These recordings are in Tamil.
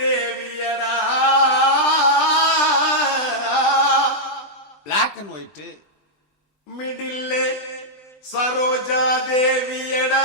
தேவியடா black and white middle Saroja தேவியடா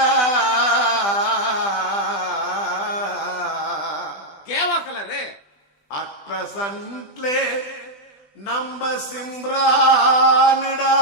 கேவா கலரு அட் பிரசன்ட்லே நம்ம சிம்ரானுடா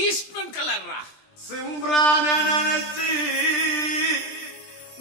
ஈஸ்ட்மன் கலர்ரா சிம்ரான நினைச்சு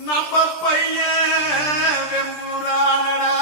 நம்ம பையன் வெம்புரானடா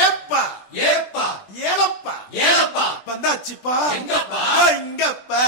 ஏப்பா ஏப்பா ஏலப்பா ஏலப்பா வந்தாச்சுப்பா எங்கப்பா இங்கப்பா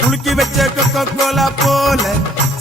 குலுக்கி வச்ச கொக்கோ கோலா போல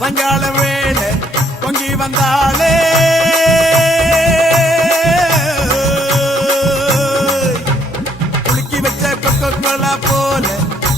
சங்கால வேலை பொங்கி வந்தாளே குலுக்கி வச்ச கொக்கோ கோலா போல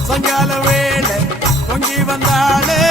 சங்கால வேலை பொங்கி வந்தாளே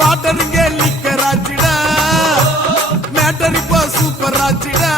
வாட்டருங்க லிக்கர் ஆச்சுடா மேட்டர் இப்போ சூப்பர் ஆச்சுடா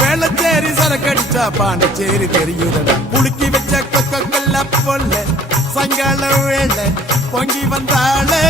வேளச்சேரி சரக்கடிச்சா பாண்டிச்சேரி தெரியுதடா குலுக்கி வச்ச கொக்கோ கோலா போல சங்கால வேலை பொங்கி வந்தாளே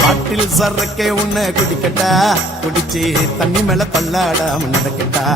பாட்டில் சரக்கே உன்னை குடிக்கட்டா குடிச்சு தண்ணி மேல பல்லாடாம நடக்கட்டா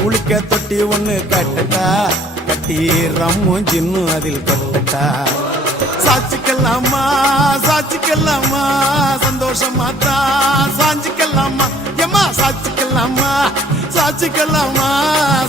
குளிக்க தொட்டி ஒண்ணு கட்டட்டா கட்டி ரம்மும் ஜின்னும் அதில் கட்டட்டா சாட்சிக்கலாமா சாட்சிக்கலாமா சந்தோஷமா தான் சாஞ்சிக்கலாமா எம்மா சாட்சிக்கலாமா சாட்சிக்கலாமா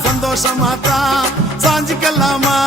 சந்தோஷமா தான் சாஞ்சிக்கலாமா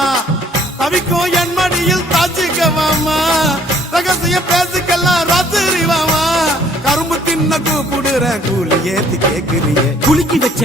தவிக்கும் என் மடியில் தாச்சிக்கவாமா ரகசியம் பேசிக்கலாம் ராத்திரி வாமா கரும்பு தின்ன கூப்பிடுற கூலி ஏத்தி கேக்குறிய குலுக்கி வச்ச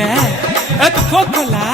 கொக்கோ கோலா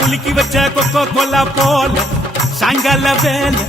குலுக்கி வச்ச கொக்கோ கோலா போல சாயங்கால வேலை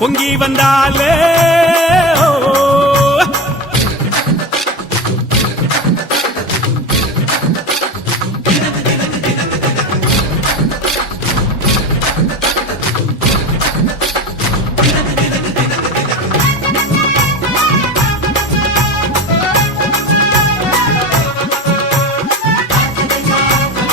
பொங்கி வந்தாலே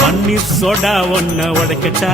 பன்னீர் சோடா ஒன்ன உடைக்கட்டா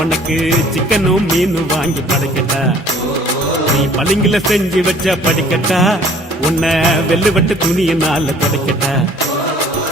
உனக்கு சிக்கனும் மீனும் வாங்கி படைக்கட்டா நீ பளிங்குல செஞ்சு வச்ச படிக்கட்டா உன்னை வெள்ளுவட்டு துணியினால துடைக்கட்டா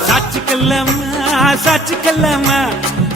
சாட்சிக்கல்லாமா சாட்சிக்கல்லாமா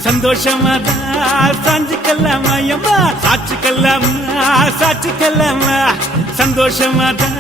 சந்தோஷமா தான் சாஞ்சிக்கல்லாமா எம்மா சாட்சிக்கல்லாமா சாட்சிக்கல்லாமா சந்தோஷமா தான்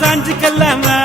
சாஞ்சிக்கல்லாமா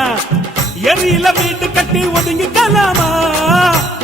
எரியில வீட்டு கட்டி ஒதுங்கிக்கலாமா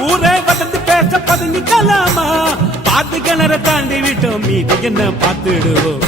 ஊரே வதந்து பேச பதுங்கிக்கலாமா பாத்து கிணற தாண்டி விட்டோம் மீது என்ன பார்த்துடுவோம்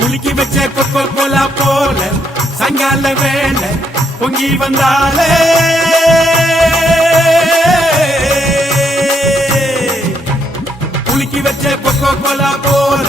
குலுக்கி வச்ச கொக்கோ கோலா போல சங்கால வேலை பொங்கி வந்தாலே குலுக்கி வச்ச கொக்கோ கோலா போல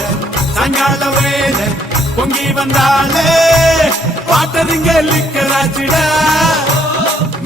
சங்கால வேலை பொங்கி வந்தாலே வாட்டருங்க லிக்கர் ஆச்சுடா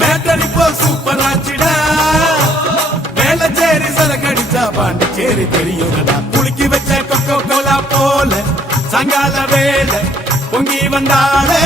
மேட்டர் இப்போ சூப்பர் ஆச்சுடா வேளச்சேரி சரக்கடிச்சா பாண்டிச்சேரி தெரியுதடா குலுக்கி வச்ச கொக்கோ கோலா போல சங்கால வேலை பொங்கி வந்தாலே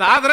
தாதர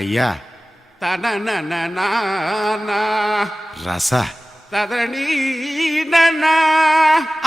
ஐயா தன ரசா ததரணி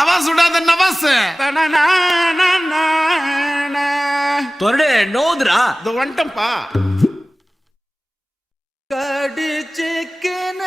அவா சுடாத நவாஸ் தொரடு நோதுரா இது வந்துட்டம்பா கடிச்சிக்கின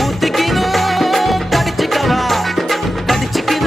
ஊத்திக்கின கடிச்சிக்கவா கடிச்சிக்கின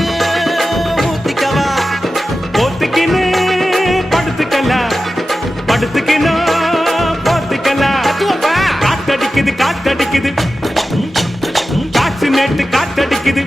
மேட்டு காத்தடிக்குது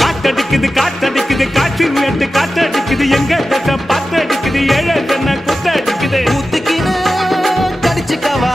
காத்தடிக்குது காத்தடிக்குது காற்று மேட்டு காத்தடிக்குது எங்க தசை பாத்தடிக்குது ஏழை தன்னை குத்தடிக்குது ஊத்திக்கினு கடிச்சுக்கவா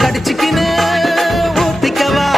கடிச்சுக்கினு ஊத்திக்கவா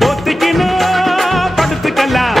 போத்திக்கணும் படுத்துக்கலாம்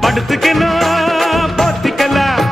படுத்துக்கணும் போத்திக்கலாம்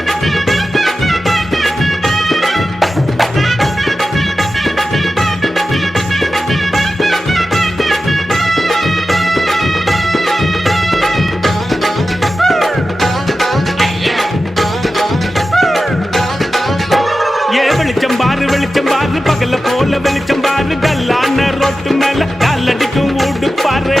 வெளிச்சம் பாரு பகல போல வெளிச்சம் பாரு கல்லான ரோட்டு மேல காலடிக்கும் ஊடு பாரு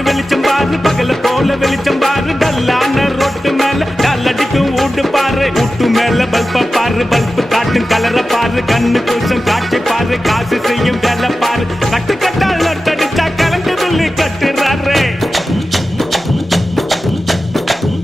வெளிச்சம் பாரு பகல போல வெளிச்சம் பாரு கல்லான ரோட்டு மேல காலடிக்கும் ஊடு பாரு ஊட்டு மேல பல்ப பாரு பல்பு காட்டும் கலர பாரு கண்ணு கூசம் காட்சி பாரு காசு செய்யும் வேலை பாரு கட்டு கட்டால் நட்டடிச்சா கலந்து சொல்லி கட்டுறாரு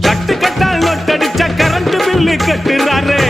கட்டு கட்டால் நட்டடிச்சா கரண்ட் பில்லு கட்டுறாரு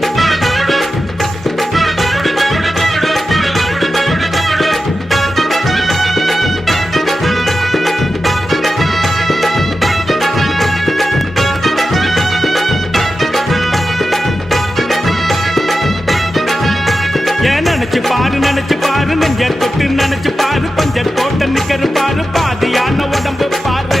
நினைச்சு பாரு நெஞ்ச தொட்டு நினைச்சு பாரு பஞ்சர் போட்ட நிக்கிற பாரு பாதியான உடம்பு பாரு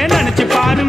ஏன் நினைச்சு பாரு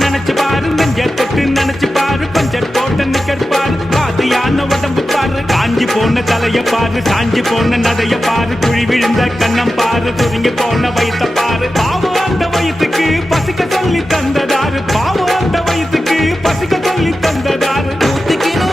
நெஞ்ச தொட்டு நினைச்சு பாரு பஞ்சர் போட்ட நிக்கிற பாரு பாதியான உடம்பு பாரு காஞ்சி போன தலைய பாரு சாஞ்சி போன நதைய பாரு குழி விழுந்த கண்ணம் பாரு சுருங்கி போன வயித்த பாரு பாவம் அந்த வயிற்றுக்கு பசிக்க சொல்லி தந்ததாரு பாவம் அந்த வயிற்றுக்கு பசிக்க சொல்லி தந்ததாரு ஊத்திக்கினு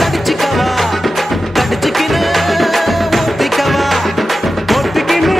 கடிச்சுக்கவா கடிச்சுக்கினு ஊத்திக்கவா போத்துக்கின்னு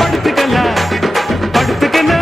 படுத்துக்கலாம் படுத்துக்கின்னு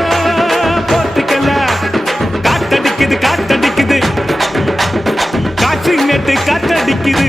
போத்துக்கலாம் காத்தடிக்குது காத்தடிக்குது காசு நெட்டு காத்தடிக்குது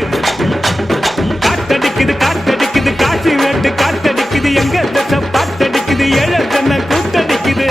காத்தடிக்குது காத்தடிக்குது காசு நெட்டு காத்தடிக்குது எங்க தசை பாத்தடிக்குது ஏழை தன்னை கூத்தடிக்குது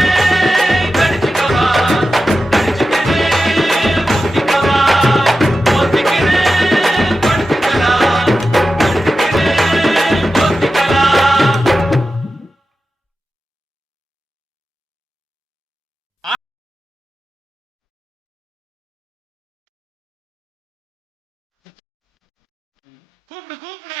கூப்பிடு கூப்பிடு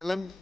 கிளம்பி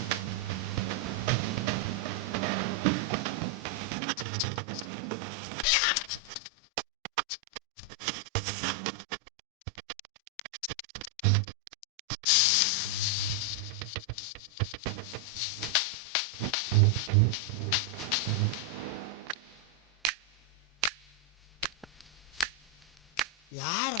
யார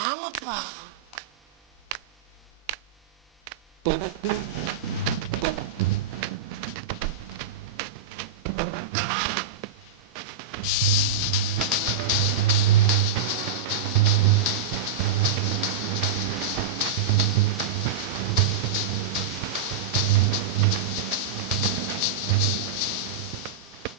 ஆமாப்பா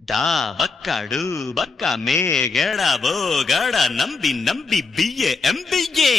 ಡಾ ಬಕ್ಕಡು ಬಕ್ಕ ಮೇ ಗಡ ಬೋ ಗಡ ನಂಬಿ ನಂಬಿ ಬಿಯೆ ಎಂಬಿಯೆ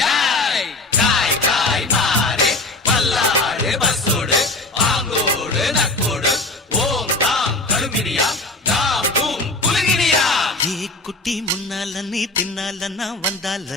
ಡಾಯ್ ಕಾಯ್ ಕಾಯ್ ಮಾರೆ ಪಲ್ಲಾಡೆ ಬಸ್ಸೋಡೆ ಆಂಗೋಡೆ ನಕ್ಕೋಡೆ ಓಂ ದಾಂ ಕಡುಮಿನಿಯ ದಾಂ ತೂಂ ಕುಲಗಿನಿಯ ಈ ಕುಟ್ಟಿ ಮುನ್ನಾಲ ನೀ ತಿನ್ನಾಲ ನಾ வந்தால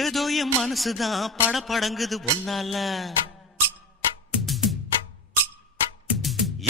ஏதோ என் மனசுதான் படபடங்குது ஒன்னால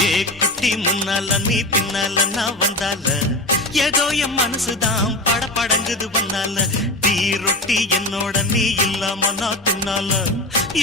ஏ குட்டி முன்னால நீ பின்னால நான் வந்தால ஏதோ என் மனசுதான் படபடங்குது பண்ணால டீ ரொட்டி என்னோட நீ இல்லாம நான் தின்னால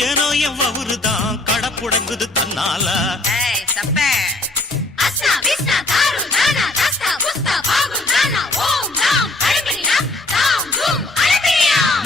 ஏனோ என் வவுறுதான் கடப்புடங்குது தன்னால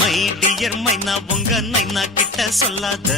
மை டியர் மைனா உங்க நைனா கிட்ட சொல்லாத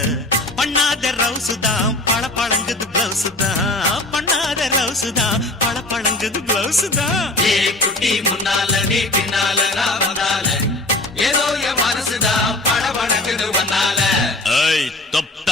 பண்ணாத ரவுசுதான் பழங்குது பிளவுஸ் தான் பண்ணாத ரவுசுதான் பழங்குது பிளவுஸ் தான் ஏ குட்டி முன்னால நீ பின்னால நான் வந்தால ஏதோ என் மனசுதான் படபடக்குது வந்தால ஏய் தொப்ப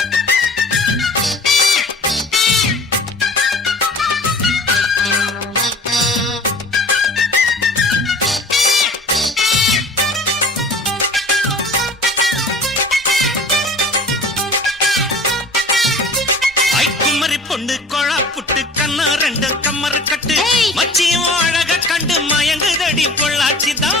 பொண்ணு கொழா புட்டு கண்ணா ரெண்டு கம்மறு கட்டு மச்சியும் அழக கண்டு மயங்குதடி பொள்ளாச்சிதான்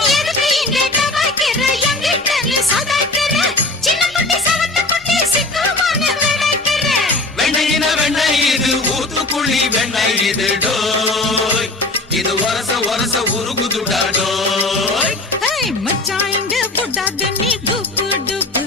வெண்ணையின வெண்ணெய் இது ஊத்துக்குள்ளி வெண்ணெய் இது டோய் இது ஒரச ஒரச உருகுதுடா டோய் மச்சாங்க புடாத நீ டூப்பு டூப்பு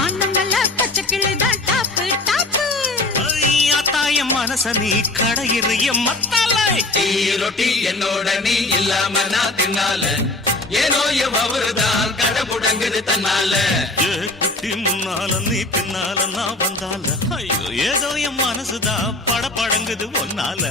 ஆனந்தல பச்சை கிளைதான் டாப்பு டாப்பு தாயம் மனச நீ கடையிறிய மத்தாலை டீ ரொட்டி என்னோட நீ இல்லாம நான் தின்னால ஏனோ என் அவருதான் கடமுடங்குது தன்னால குட்டி முன்னால நீ பின்னால நான் வந்தால ஐயோ ஏதோ என் மனசுதான் படபடங்குது ஒன்னால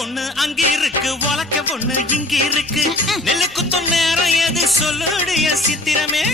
ஒண்ணு அங்க இருக்கு உலக்க ஒண்ணு இங்க இருக்கு நெல்லு குத்தும் நேரம் எது சொல்லுடைய சித்திரமே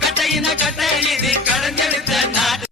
கட்டையின கட்டை இது கடஞ்செடுத்த நாடு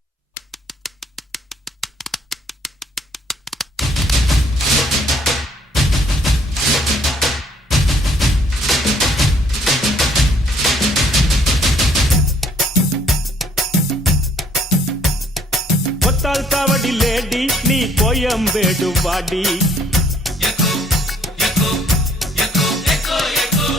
ஒத்தால் சாவடி லேடி நீ கோயம்பேடு வாடி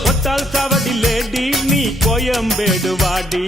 ஒத்தால் சாவடி லேடி நீ கோயம்பேடு வாடி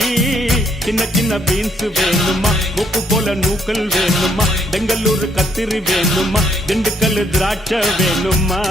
சின்ன சின்ன பீன்ஸ் வேணுமா உப்பு போல நூக்கல் வேணுமா பெங்களூர் கத்திரி வேணுமா திண்டுக்கல் திராட்சை வேணுமா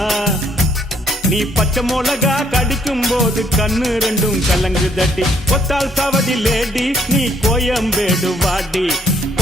நீ பச்சை மிளகா கடிக்கும் போது கண்ணு ரெண்டும் கலங்கு தட்டி ஒத்தால் சாவடி லேடி நீ கோயம்பேடு வாடி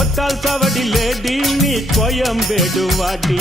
ஒத்தால் சாவடி லேடி நீ கோயம்பேடு வாடி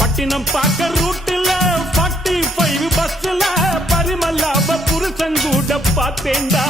பட்டினம் பார்க்க ரூட்டுல 45 பஸ்ல பரிமல்லாப புருஷங்கூட பார்த்தேண்டா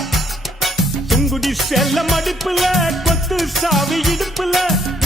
சுங்குடி செல்ல மடிப்புல கொத்து சாவி இடுப்புல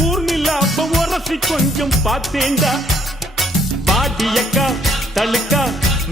ஊர்நிலாப உரசி கொஞ்சம் பார்த்தேண்டா பாடியக்கா தழுக்கா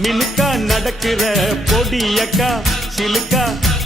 மினுக்கா நடக்கிற பொடியக்கா சிலுக்கா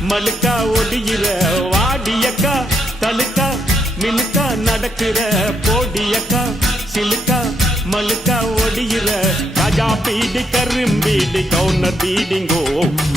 மலுக்கா ஒடிகிற வாடியக்கா தழுக்கா மினுக்கா நடக்கிற பொடியக்கா சிலுக்கா மலுக்கா ஒடிகிற ராஜா பீடி கரும்பீடி கவுனர் பீடிங்கோ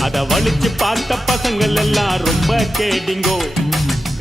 அத வலிச்சு பார்த்த பசங்கள் எல்லாம் ரொம்ப கேடிங்கோ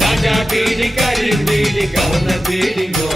காஜா பீடி கறி பீடி கவுன பீடிங்கோ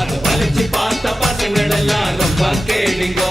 அதை வலிச்சு பார்த்த பசங்கள் எல்லாம் ரொம்ப கேடிங்கோ.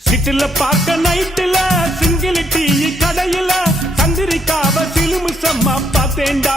சிட்டில பார்க்க நைட்டுல சிங்கிள் டீ கடையில சந்திரிக்காவ சிலுமிசம்மா பார்த்தேன்டா.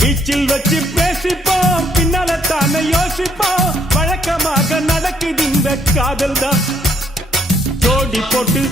பீச்சில் வச்சு பேசிப்போம் பின்னால தானே யோசிப்போம் வழக்கமாக நடக்குது இந்த காதல் தான். ஜோடி போட்டு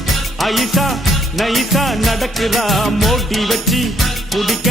ஐசா நைசா நடக்குறா மோடி வச்சு குடிக்க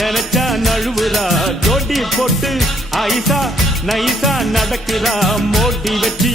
நினைச்சா நழுவுறா. ஜோடி போட்டு ஐசா நைசா நடக்குறா மோடி வச்சு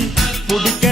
குடிக்க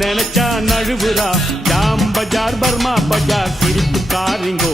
நினைச்சா நழுவுறா. ஜாம் பஜார் பர்மா பஜார் சிரிப்பு காரிங்கோ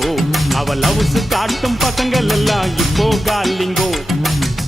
அவள் லவ்ஸ் காட்டும் பசங்கள் எல்லாம் இப்போ காலிங்கோ.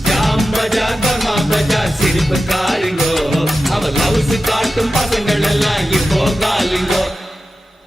ஜாம் பஜார் பர்மா பஜார் சிரிப்பு காரிங்கோ அவள் லவ்ஸ் காட்டும் பசங்கள் எல்லாம் இப்போ காலிங்கோ.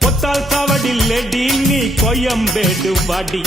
கொத்தால் சாவடில் லேடி நீ கோயம்பேடு வாடி,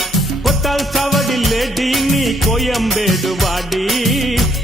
கொத்தால் சாவடில் லேடி நீ கோயம்பேடு வாடி.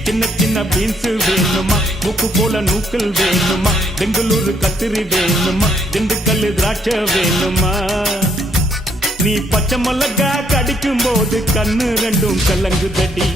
சின்ன சின்ன பீன்ஸ் வேணுமா, முக்கு போல நூக்கல் வேணுமா, பெங்களூரு கத்திரி வேணுமா, திண்டுக்கல் திராட்சை வேணுமா. நீ பச்சை மிளகா கடிக்கும் போது கண்ணு ரெண்டும் கலங்குதடி.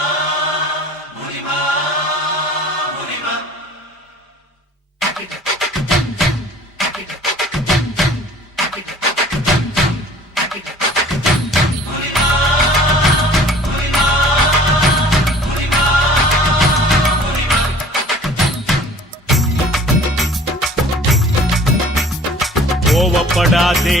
கோவப்படாதே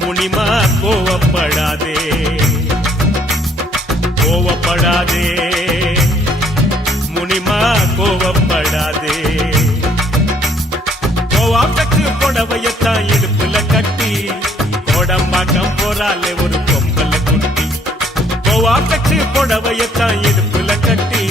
முனிமா, கோவப்படாதே, கோவப்படாதே முனிமா, கோவப்படாதே. கோவாப்பட்டு புடவையத்தான் இடுப்புல கட்டி கோடம்பாக்கம் போறாலே ஒரு பொம்பல குட்டி. கோவாப்பட்டு புடவையத்தான் இடுப்புல கட்டி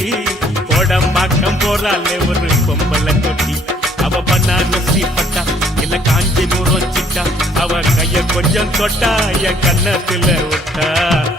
கோடம்பாக்கம் போறாலே ஒரு பொம்பல குட்டி. அவ பன்னாரசி பட்டா இல்ல காஞ்சி நூறம் சிட்டா, அவ கைய கொஞ்சம் தொட்டா என் கண்ணத்துல விட்டா.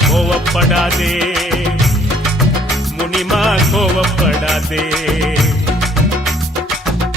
கோவப்படாதே முனிமா, கோவப்படாதே,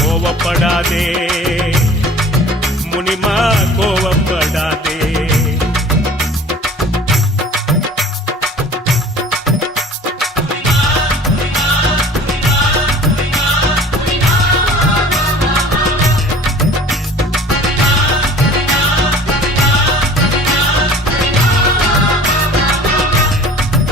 கோவப்படாதே முனிமா, கோவப்படாதே.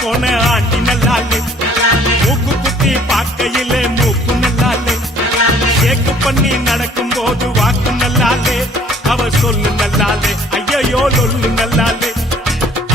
போன ஆண்டி நல்லாலே, மூக்கு குத்தி பார்க்கையிலே மூக்கு நல்லாலே, கேக்கு பண்ணி நடக்கும் போது வாக்கு நல்லாலே, அவ சொல்லு நல்லாலே, ஐயோ லொல்லு நல்லாலே.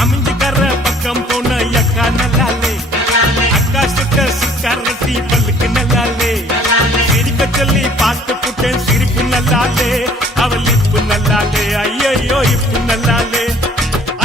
அமைஞ்சுக்கற பக்கம் போன அக்கா நல்லாலே, அக்கா சுட்ட சுக்காரத்தி பல்லுக்கு நல்லாலே, சிரிக்க சொல்லி பார்த்து புட்டேன் சிரிப்பு நல்லாலே, அவள் இப்பு நல்லாலே, ஐயோ இப்பு நல்லாலே.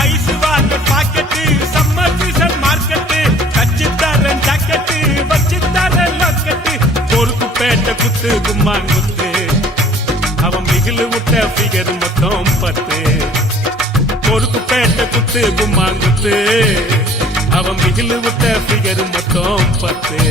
Ice water packet, summer season market, கச்சித்தாரன் ஜாக்கெட்டு, வச்சித்தாரன் லாக்கெட்டு, பொறுப்பு பேட்ட குத்து கும்மாங்குத்து, அவன் மிகிலு விட்ட ஃபிகர் மொத்தம் 10. பொறுப்பு பேட்ட குத்து கும்மாங்குத்து, அவன் மிகிலு விட்ட ஃபிகர் மொத்தம் 10.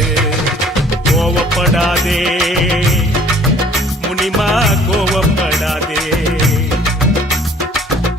கோவப்படாதே முனிமா, கோவப்படாதே,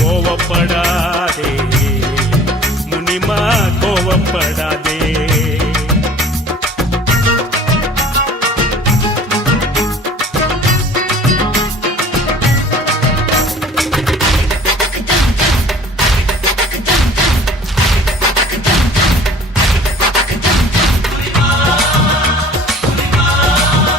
கோவப்படாதே முனிமா, கோவப்படாதே.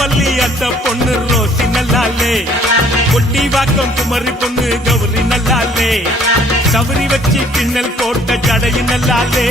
மல்லி அத்த பொண்ணு ரோசி நல்லாலே, கொட்டி வாக்கம் குமரி பொண்ணு கௌரி நல்லாலே, சவரி வச்சு பின்னல் போட்ட ஜடையும் நல்லாலே,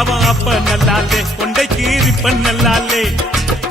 அவன் அப்ப நல்லாலே, கொண்டை கீரிப்பன் நல்லாலே,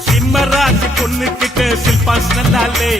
சிம்மராசி பொண்ணு கிட்ட சில்பாஸ் நல்லாலே,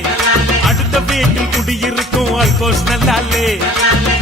அடுத்த வீட்டில் குடியிருக்கும் அல்போஸ் நல்லாலே,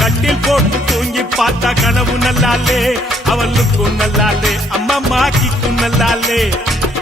கட்டில் போட்டு தூங்கி பார்த்தா கனவு நல்லாலே, அவளுக்கும் நல்லாலே, அம்மா மாக்கிக்கும் நல்லாலே.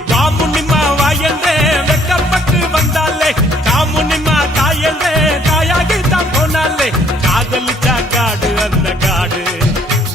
காமுனிமா வாயந்தே வெக்கப்பட்டு வந்தாலே, காமுனிமா தாயந்தே தாயாகி தான் போனாலே. காதலிச்சா காடு அந்த காடு,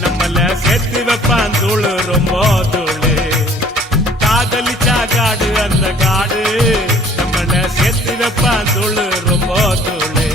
நம்மள சேர்த்து வைப்பான் தூளு ரொம்ப தூளு. காதலிச்சா காடு அந்த காடு, நம்மள சேர்த்து வைப்பான் தூளு ரொம்ப தூளு.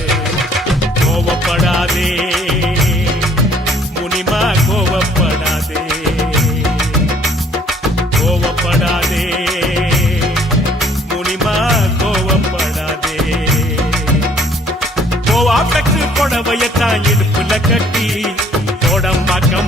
கோவப்படாதே முனிமா, கோவப்படாதே,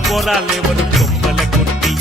போறாளே ஒரு பொம்பளை குட்டி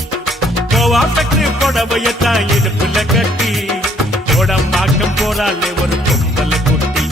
கோவா ஃபேக்டரி புடவையத்தான் இடுப்புல கட்டி கோடம்பாக்கம் போறாளே ஒரு பொம்பளை குட்டி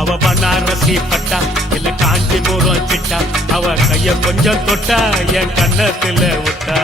அவ பனாரசி பட்டா இல்ல காஞ்சிபுரம் சிட்டா அவ கைய கொஞ்சம் தொட்டா என் கண்ணத்துல விட்டா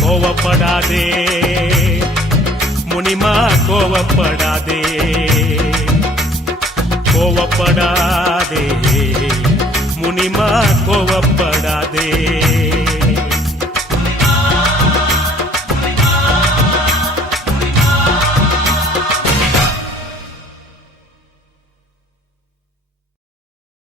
கோவப்படாதே முனிமா கோவப்படாதே கோவப்படாதே முனிமா கோவப்படாதே